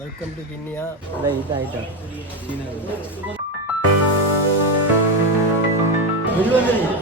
Welcome to Kinniya. Right ஆயிட்டா சீனா bill வந்துருச்சு.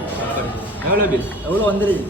எவ்வளோ பில்? எவ்வளோ வந்துருச்சு?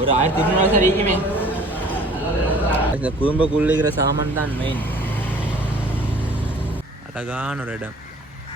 ஒரு 1200 சார் இருக்குமே. இந்த குடும்பக்குள்ளிக்கிற சாமான் தான் மெயின். அழகான ஒரு இடம்.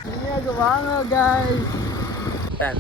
கிண்ணியாவுக்கு வாங்க guys.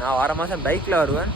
நான் வார மாதம் பைக்கில் வருவேன்.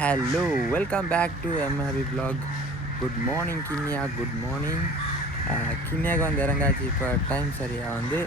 Hello, welcome back to MRP vlog. Good morning Kinniya, good morning. கிண்ணியாவுக்கு வந்து இறங்காச்சு. இப்போ டைம் சரியாக வந்து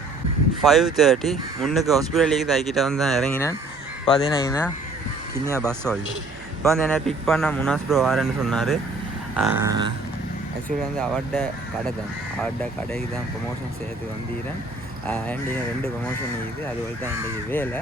5:30. முன்னுக்கு ஹாஸ்பிட்டலுக்கு தைக்கிட்ட வந்து தான் இறங்கினேன். பார்த்தீங்கன்னா கிண்ணியா பஸ் ஹோல்டு. இப்போ வந்து என்ன பிக் பண்ணால் முனாஸ் ப்ரோ வாரேன்னு சொன்னார். ஆக்சுவலி வந்து அவர்கிட்ட கடை தான், அவர்கிட்ட கடைக்கு தான் ப்ரொமோஷன் செய்யறதுக்கு வந்துக்கிறேன். அண்ட் 2 ப்ரொமோஷன் இருக்குது. அது வரைக்கும் தான் இன்றைக்கி வேலை.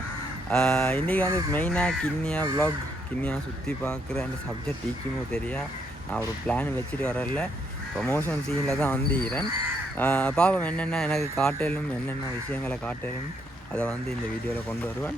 இன்றைக்கி வந்து மெயினாக கிண்ணியா vlog, கிண்ணியா சுற்றி பார்க்குற அந்த சப்ஜெக்ட் ஈக்குமோ தெரியா. நான் ஒரு பிளான் வச்சுட்டு வரல, ப்ரொமோஷன் சீனில் தான் வந்துக்கிறேன். பாப்போம் என்னென்ன எனக்கு காட்டலும், என்னென்ன விஷயங்களை காட்டலும் அதை வந்து இந்த வீடியோவில் கொண்டு வருவேன்.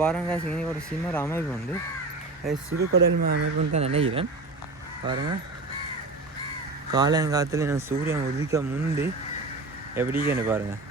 பாருங்கள், இன்னைக்கு ஒரு சின்ன அமைப்பு வந்து சிறுகடல் அமைப்புன்னு தான் நினைக்கிறேன். பாருங்கள், காலங்காலத்தில் நான் சூரியன் உதிக்க முண்டு எப்படின்னு பாருங்கள்.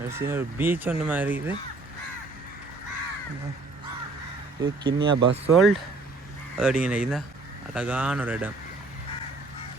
ஒரு சின்ன ஒரு பீச் ஒன்று மாதிரி இருக்குது. கிண்ணியா பஸ் ஹோல்ட் அப்படிங்க இருந்தா அழகான ஒரு இடம்.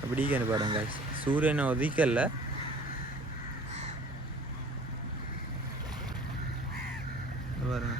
அப்படிங்கன்னு பாருங்க, சூரியனை உதிக்கல. பாருங்க,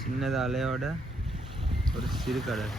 சின்னது அலையோட ஒரு சிறு கடல்.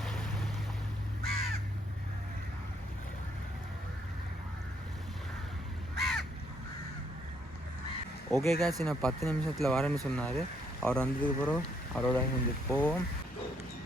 ஓகே காய்ச்சி, நான் 10 நிமிஷத்தில் வரேன்னு சொன்னார். அவர் வந்ததுக்கு அப்புறம் அவரோட கொஞ்சம் போவோம்.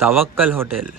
தவக்கல் ஹோட்டல்,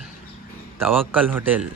தவக்கல் ஹோட்டல்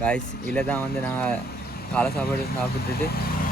காய்ஸ். இல்லை தான் வந்து நாங்கள் காலை சாப்பாடு சாப்பிட்டுட்டு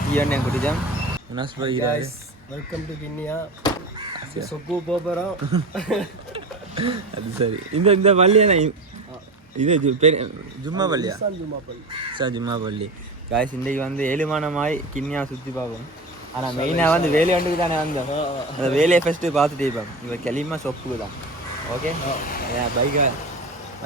டீ எண்ணெய் குடித்தோம். முனாஸ் போகிறாரு. Welcome to Kinniya. சொப்பு போகிறோம். அது சரி. இந்த பள்ளியா இது பெரிய ஜும்மா பள்ளியா? ஜும்மா பள்ளி காய்ஸ். இன்றைக்கு வந்து 7 மாதமாய் கிண்ணியா சுற்றி பார்ப்போம். ஆனால் மெயினாக வந்து வேலையை ஒன்றுக்கு தானே வந்தோம். அந்த வேலையை ஃபஸ்ட்டு பார்த்துட்டு இருப்போம். இப்போ கிளிமா சொப்புக்கு தான். ஓகே, என் பைக்கை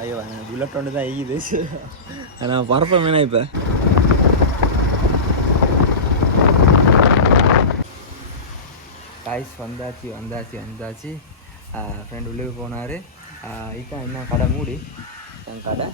ஐயோ புல்லட் ஒன்று தான் ஈகுது. நான் பரப்பேன் வேணா. இப்போ காய்ஸ் வந்தாச்சு வந்தாச்சு வந்தாச்சு. ஃப்ரெண்ட் உள்ளுக்கு போனார். இப்போ இன்னும் கடை மூடி, என் கடை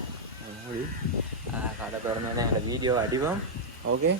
மூடி. கடை திறந்தோடனே எங்களை வீடியோ அடிவோம். ஓகே.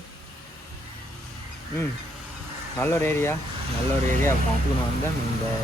நல்ல ஒரு ஏரியா, நல்ல ஒரு ஏரியா பார்த்துக்கணும் வந்தேன்.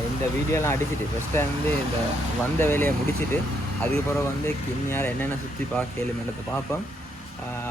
இந்த வீடியோலாம் அடிச்சுட்டு ஃபஸ்ட்டு வந்து இந்த வந்த வேலையை முடிச்சுட்டு அதுக்கப்புறம் வந்து கிண்ணியால் என்னென்ன சுற்றி பார்க்க மேலத்தை பார்ப்போம்.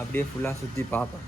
அப்படியே ஃபுல்லாக சுற்றி பார்ப்போம்.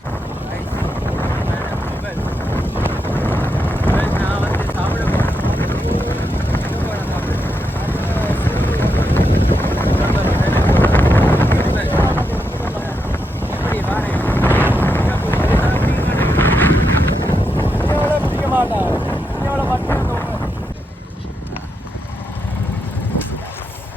நான் வந்து சாப்பிட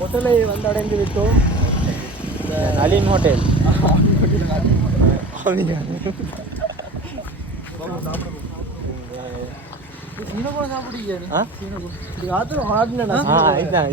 ஹோட்டலை வந்து அடைந்து விட்டோம். நளின் ஹோட்டல்.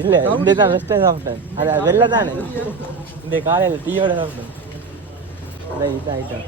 இல்லை, இந்த தான் பெஸ்ட்டாக சாப்பிட்டேன். அது வெளில தானே இந்த காலையில் டீயோட சாப்பிட்டேன். ரைட் ஆகிட்டேன்.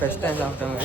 ஃபஸ்ட் டைம் சாப்பிட்டேங்க.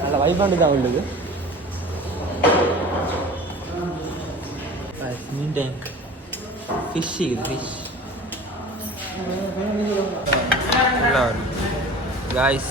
நல்ல வைபாண்டு தான் உள்ளது. மீன் டேங்க், ஃபிஷ் இருக்குது, ஃபிஷ் நல்லா வரும். காய்ஸ்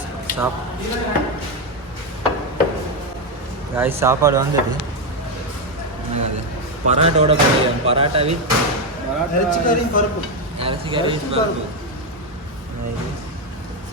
சாப்பாடு வந்தது. பராட்டோட போய் பராட்டா வித் அரிசி கறி பருப்பு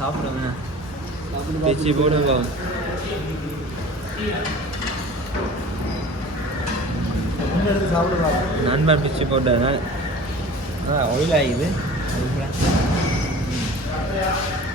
சாப்பிடுங்க. பிச்சு போடுங்க. நண்பன் பிச்சு போட்டேன். ஆயில் ஆகிது.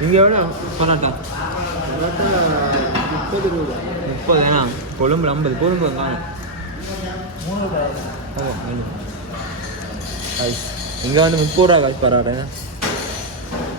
இங்கே எவ்வளோ பரோட்டா? 30 ரூபா. 30 கொழும்பு 50. கொழும்பு காணும். இங்கே வந்து 30 ரூபா காசு பரோட்டா.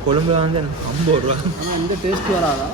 கொழும்புல வந்து 50 ரூபா. ஆனால் இந்த டேஸ்ட் வராதா?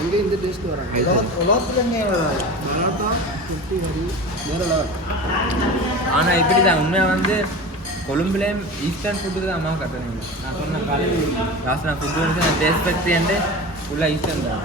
எங்கே இந்த டேஸ்ட் வராது? உலகத்துலங்க மராட்டா குட்டி கறி வேறு லெவல். ஆனால் இப்படி தான் உண்மையாக வந்து கொழும்புலேயும் ஈஸ்டர்ன் ஃபுட்டுக்கு தான் அம்மா கட்டுறீங்க. நான் சொன்ன காலையில் லாஸ்ட் நான் ஃபுட்டு வந்து நான் டேஸ்ட் ஃபேக்ட்ரி ஃபுல்லாக ஈஸ்டர்ன் தான்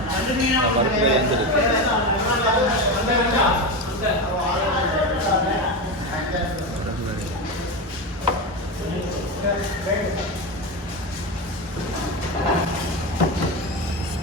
பருப்பு வந்துட்டு.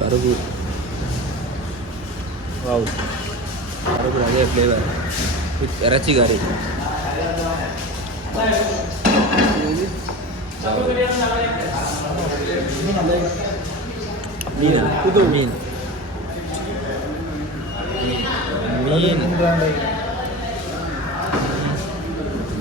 பருப்பு வாவ், பருப்பு அதே ஃப்ளேவர் வித் இறைச்சி கறி. புது மீன்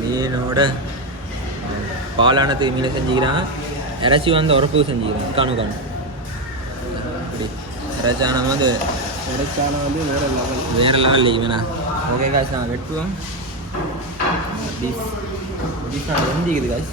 மீனோட பாலானத்துக்கு மீனை செஞ்சுக்கிறான். இறைச்சி வந்து உரப்புக்கு செஞ்சுக்கிறான். காணு அப்படி இறைச்சான வந்து வேறு லெவல் இல்லைங்கண்ணா. ஓகே காசு நான் வெட்டுவோம். பீஸ் நான் வெந்திக்குது காசு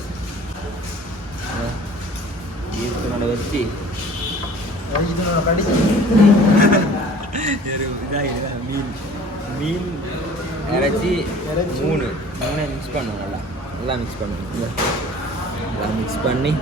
ஈர்த்தனோட வச்சு மீன் மீன் இறைச்சி மூணு மிக்ஸ் பண்ணுவோம். நல்லா மிக்ஸ் பண்ணுவோம். நல்லா மிக்ஸ் பண்ணி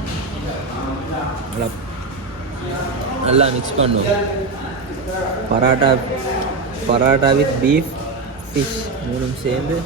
நல்லா மிக்ஸ் பண்ணுவோம். பராட்டா வித் பீஃப் ஃபிஷ் மூணும் சேர்ந்து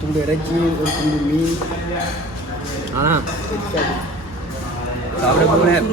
துண்டு இறைச்சி ஒரு துண்டு மீன். ஆனால் சாப்பிட போகிறேன்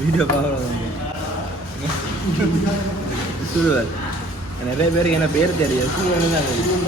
வீடியோ பார்க்குறோம். உசுருவல் நிறைய பேருக்கு என்ன பேர் தெரியும். உசுருவல்னு தான் தெரியும்.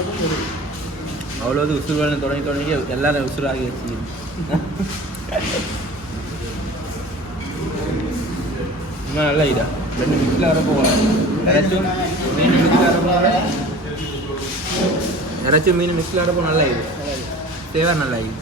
அவ்வளோது உசுருவல்னு தொடங்கி எல்லாரும் உசுராகி வச்சு இன்னும் நல்லா இதா 2 மிக்ஸில் வரப்போ இறைச்சும் மீன் மிக்ஸில் வரப்போ இறைச்சும் மீன் மிக்ஸில் வரப்போ நல்லா இது தேவை நல்லா இது.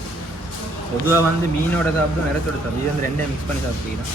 பொதுவாக வந்து மீனோட சாப்பிடும் இறைச்சோட சாப்பிடும். இது வந்து 2 மிக்ஸ் பண்ணி சாப்பிட்டுக்கிறேன்.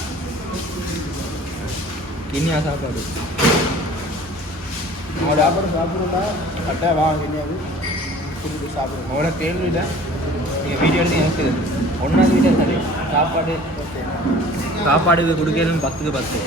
கிண்ணியா சாப்பாடு சாப்பிடுறா கரெக்டாக வாங்க கிண்ணியாது சாப்பிடுவோம். அவரோட கேள்வியில் நீங்கள் வீடியோ எடுத்து எனக்கு ஒன்றாவது வீடியோ சரி சாப்பாடுக்கு கொடுக்கணும் 10க்கு 10.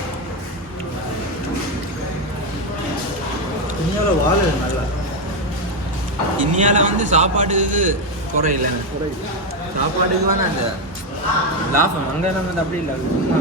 கிண்ணியாவில் வாழை நல்லா கிண்ணியாவில் வந்து சாப்பாட்டுக்கு குறை இல்லைங்க. சாப்பாட்டுக்கு வேணா அந்த லாபம் அங்கே நம்ம வந்து அப்படி இல்லை. சும்மா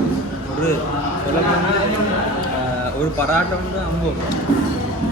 ஒரு சொல்லப்போனால் ஒரு பராட்டை வந்து 50 ரூபா.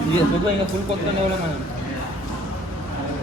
இது பொதுவாக இங்கே ஃபுல் கொத்து வந்து எவ்வளோ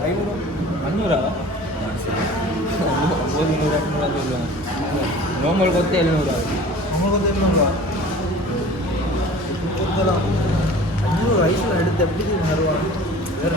500 300 சொல்லுவாங்க. நார்மல் கொத்து 700 நம்ம கொத்து 700 500 ரைஸில் எடுத்து எப்படி வருவாங்க.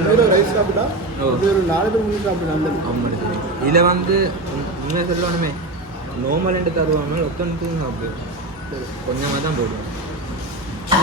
வேறு ரைஸ் சாப்பிட்டா ஒரு 4 பேர் 3 சாப்பிடலாம். அந்த ஆமாம் இதில் வந்து உண்மையாக சொல்லணுமே நார்மல் என்று தருவாங்க. ஒத்தனுக்கும் சாப்பிடுவோம் கொஞ்சமாக தான் போடுவோம்.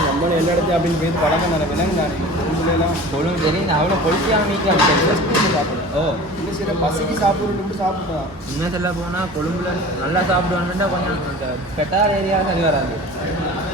நம்ம எல்லா இடத்தையும் அப்படின்னு போய் பழக்கம் தானே விலங்குலாம் கொழும்பு தெரியும். அவ்வளோ பொலிசியாக மீக்காக சாப்பிடுவேன். ஓ இல்லை சில பசிக்கு சாப்பிட்றது சாப்பிட்டோம். இன்னும் சொல்ல போனால் கொழும்புல நல்லா சாப்பிடுவாங்கன்னா கொஞ்சம் அந்த பெட்டார் ஏரியா சரி வராது.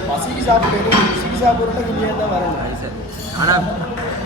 பசிக்கு சாப்பிடுறது ருசிக்கு சாப்பிட்றதுல கொஞ்சம் தான் வரணும். அது சரி. ஆனால்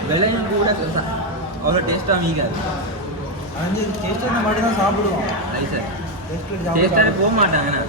விலையும் கூட அவ்வளோ டேஸ்ட்டாக மீக்காது. அது டேஸ்ட்டாக மட்டும் தான் சாப்பிடுவோம். அது சரி டேஸ்ட்டாக போக மாட்டாங்கண்ணா.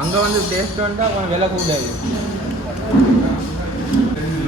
அங்கே வந்து டேஸ்ட் வந்தால் கொஞ்சம் விலை கூடாது.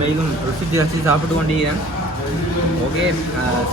மெய்கும் ருசி சாப்பிட்டு கொண்டிருக்கிறேன். ஓகே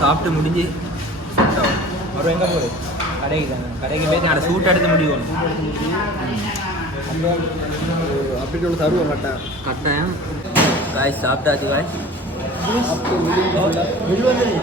சாப்பிட்டு முடிஞ்சு ஒரு எங்கே போகுது கடைக்கு தாங்க. கடைக்கு போய் அதை சூட் எடுத்து முடியும். அப்படி ஒன்று தருவோம் கட்டாயம் காய் சாப்பிட்டாச்சு. காய் பில் வந்துரு.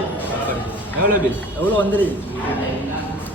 எவ்வளோ பில் எவ்வளோ வந்துரு?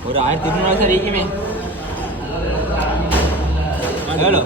ஒரு 1200 சார் இருக்குமே. எவ்வளோ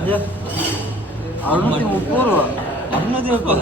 630 ரூபா. 630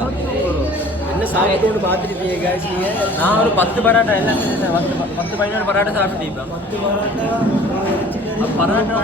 என்ன சாப்பிட்டு பார்த்துருப்பீங்க காய்ச்சி நீங்கள்? நான் ஒரு 10 பராட்டா எல்லாம் 10-15 பராட்டா சாப்பிட்டுப்பேன். 10 பராட்டா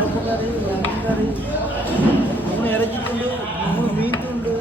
இறச்சி துண்டு 3 மீன் துண்டு.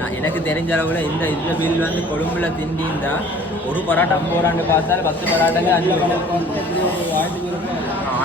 நான் எனக்கு தெரிஞ்ச அளவில் இந்த பில் வந்து கொழும்புல திண்டிந்தா ஒரு பராட்டா 50 ரூபான்னு பார்த்தால் 10 பராட்டாக்கு 5 ரூபா.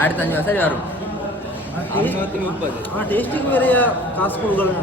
1500 சரி வரும். 630. டேஸ்ட்டுக்கு நிறைய காசு கொடுக்கலாம்.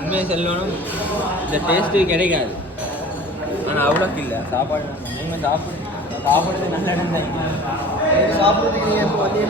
உண்மையை சொல்லணும், இந்த டேஸ்ட்டு கிடைக்காது. ஆனால் அவ்வளோக்கு இல்லை சாப்பாடு. நீங்கள் சாப்பிடுறது நல்ல இடம் தான். சாப்பிட்றதுக்கு நீங்கள் இப்போ வந்து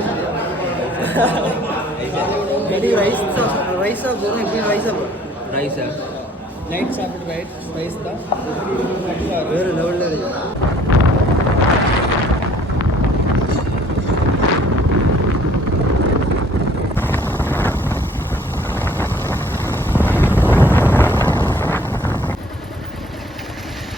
ரைஸாக போகிறோம். எப்படி ரைஸாக போகிறோம்? ரைஸா நைட் சாப்பிட்டு ரைஸ் தான் வேறு லெவலில் இருக்கு.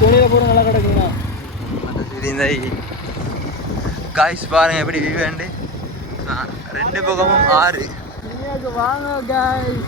துணியில் போகிற நல்லா கிடக்குங்கண்ணா. காய்ஸ் பாருங்க எப்படி விவேண்டு. 2 பக்கமும் 6. வாங்க guys.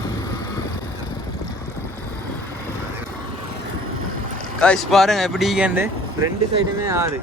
காய்ஸ் பாருங்க எப்படி வீக்கெண்டு 2 சைடுமே 6.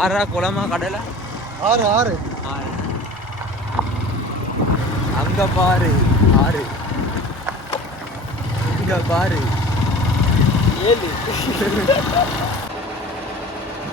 6 குளமா கடலை 6 அங்க பாரு 6, இங்க பாரு 7.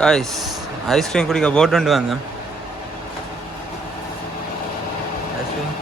காய்ஸ் ஐஸ்கிரீம் குடிக்க போட்டு வந்தேன். ஐஸ்கிரீம்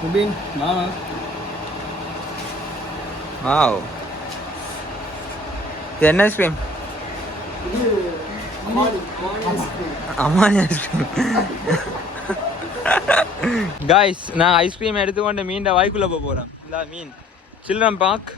முபின் நானா வாவ். இது என்ன ஐஸ்கிரீம்? அம்மானி ஐஸ்கிரீம். காய்ஸ் நான் ஐஸ்கிரீம் எடுத்துக்கொண்டு மீண்ட வாய்க்குள்ளே போகிறேன். இந்த மீன் சில்ட்ரன் பார்க்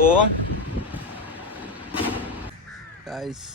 போவோம். காய்ஸ்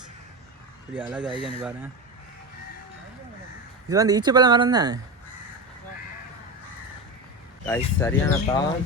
இப்படி அழகு ஆகிக்கான்னு பாருங்க. இது வந்து ஈச்சப்பழம் மரம் தானே காய்ஸ். சரியான தாகம்.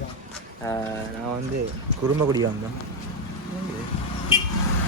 நான் வந்து குறும்ப குடிக்க வந்தேன்.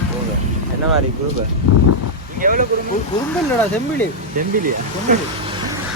போங்க என்ன மாதிரி குறும்ப? நீங்கள் எவ்வளோ குறும்பு இல்லைடா, செம்பிலி. செம்பிலியா?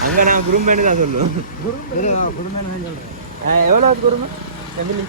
அங்கே நான் குறும்பேன்னு தான் சொல்லுவேன். குறும்பேன்னு சொல்கிறேன். எவ்வளோ குறும்பு செம்பிலி?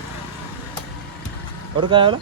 ஒரு காய் எவ்வளோ?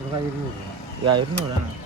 ஒரு காய் 200. 200.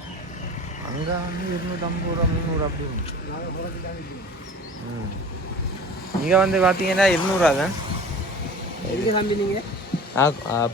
அங்கே வந்து 250 ரூபா 300 அப்படி. இங்கே வந்து பார்த்தீங்கன்னா 200 தான். எங்கே தம்பி நீங்கள்?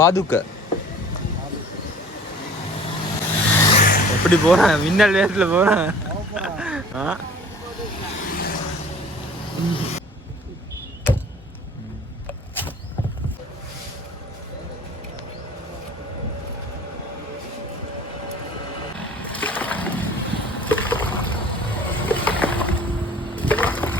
பாதுக்க எப்படி போகிறேன்? மின்னல் வேகத்தில் போகிறேன்.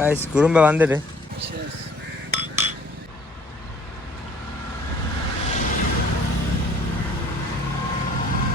காய்ஸ் குறும்ப வந்துடு.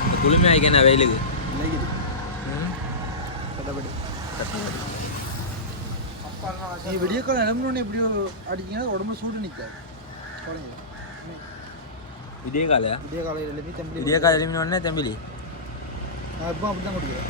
இந்த குளுமை ஆகிக்க வெயிலுக்கு நீ விடிய காலம் இளம்புனோன்னு எப்படியோ அடிச்சிங்கன்னா உடம்பு சூடு நிற்காது. விடிய காலையா? விடிய காலையில் எழுப்பி தம்பி. விடிய காலை எழுப்பினோடனே தம்பிலி நான் இப்போ அப்படி தான் குடிக்கிறேன்.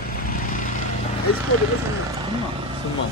சும்மா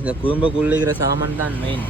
இந்த குடும்பக்குள்ள இருக்கிற சாமான் தான் மெயின்.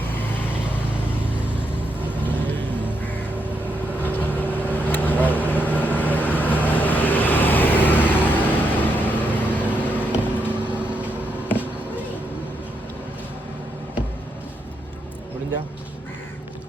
முடிஞ்சா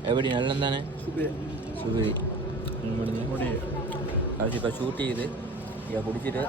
எப்படி நல்லம் தானே? சுபிரி முடிஞ்சு அது இப்போ ஷூட்டி இது இதை பிடிச்சிட்டு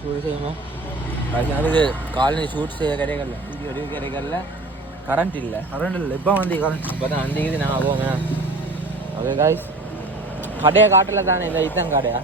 ஷூட் செய்யணும். அதுக்கு காலையில் ஷூட் செய்ய கிடைக்கல, வீடியோ கிடைக்கல, கரண்ட் இல்லை. இப்போ வந்து கரண்ட் இப்போ தான் வந்திக்குது. நான் போங்க ஓகே காய்ஸ். கடையை காட்டல தானே இல்லை, இதுதான் கடையா?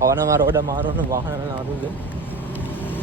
கவனமாக ரோட மாறணும், வாகனம் வருது.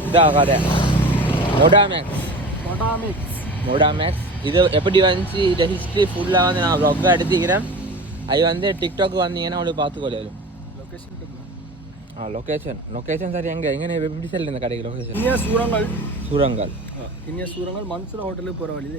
இதான் கடை மோடாமேக்ஸ். இது எப்படி வந்துச்சு இந்த ஹிஸ்ட்ரி ஃபுல்லாக வந்து நான் வ்ளாகாக எடுத்துக்கிறேன். அது வந்து டிக்டாக் வந்தீங்கன்னா உங்களுக்கு பார்த்துக்கொள்ளும். லொக்கேஷன் சரி. எங்கே எப்படி செல்லு இந்த கடைக்கு லொக்கேஷன்? சூரங்கால் மன்சூர் ஹோட்டலுக்கு போகிற வழியில.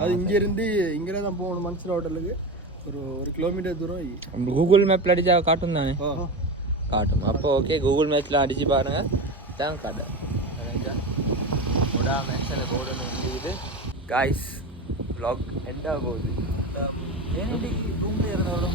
அது இங்கேருந்து இங்கே தான் போகணும். மன்சூர் ஹோட்டலுக்கு ஒரு 1 கிலோமீட்டர் தூரம். கூகுள் மேப்பில் அடிச்சா காட்டும் தானே? காட்டும். அப்போ ஓகே கூகுள் மேட்ச்சில் அடித்து பாருங்கள், தான் கடை முடா மேக்ஸில் போர்டுன்னு வந்துது. காய்ஸ் vlog எண்டாக போகுது. ஏன்டி ரூமில் இருந்தவரும்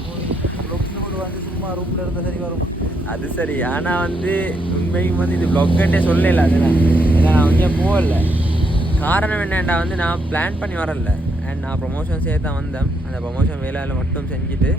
ப்ளாக்ஸில் போட்டு வந்து சும்மா ரூமில் இருந்தால் சரி வரும். அது சரி, ஆனால் வந்து உண்மைக்கும் வந்து இது vlogன்ட்டே சொல்லல. அதெல்லாம் ஏன்னா நான் வந்து போகல. காரணம் என்னென்னா வந்து நான் பிளான் பண்ணி வரல. அண்ட் நான் ப்ரொமோஷன் செய்ய தான் வந்தேன். அந்த ப்ரொமோஷன் வேலையில் மட்டும் செஞ்சுட்டு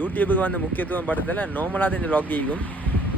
யூடியூபுக்கு வந்து முக்கியத்துவம் படுத்தலை. நார்மலாக இந்த vlog ஈகும்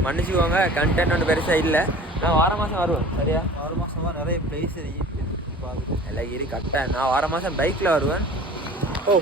மன்னிச்சுக்கோங்க, கண்டென்ட் ஒன்று பெருசாக இல்லை. நான் வார மாதம் வருவேன். சரியா? 6 மாதமாக நிறைய பிளேஸ் எல்லாம் கரெக்டாக நான் வார மாதம் பைக்கில் வருவேன். ஓ